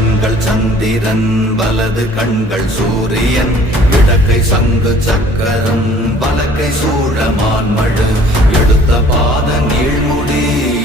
கண்கள் சந்திரன் வலது கண்கள் சூரியன் இடக்கை சங்கு சக்கரம் வலக்கை சூழமான் மழு எடுத்த பாத நீழ்முடி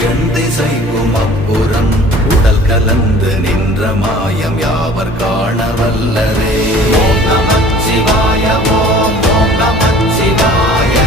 எண் திசைக்கும் அப்புறம் உடல் கலந்து நின்ற மாயம் யாவர் காண வல்லரே. ஓம் நமச்சிவாய ஓம் ஓம் நமச்சிவாய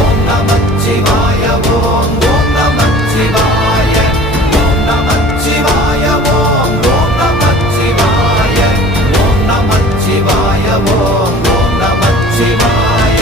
ஓம் நமச்சிவாய ஓம் ஓம் நமச்சிவாய ஓம் நமச்சிவாய ஓம் ஓம் நமச்சிவாய ஓம் நமச்சிவாய ஓம் ஓம் நமச்சிவாய.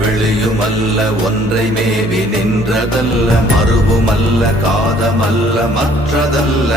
வெளியுமல்ல ஒன்றை மேவி நின்றதல்ல மறுவுமல்ல காதமல்ல மற்றதல்ல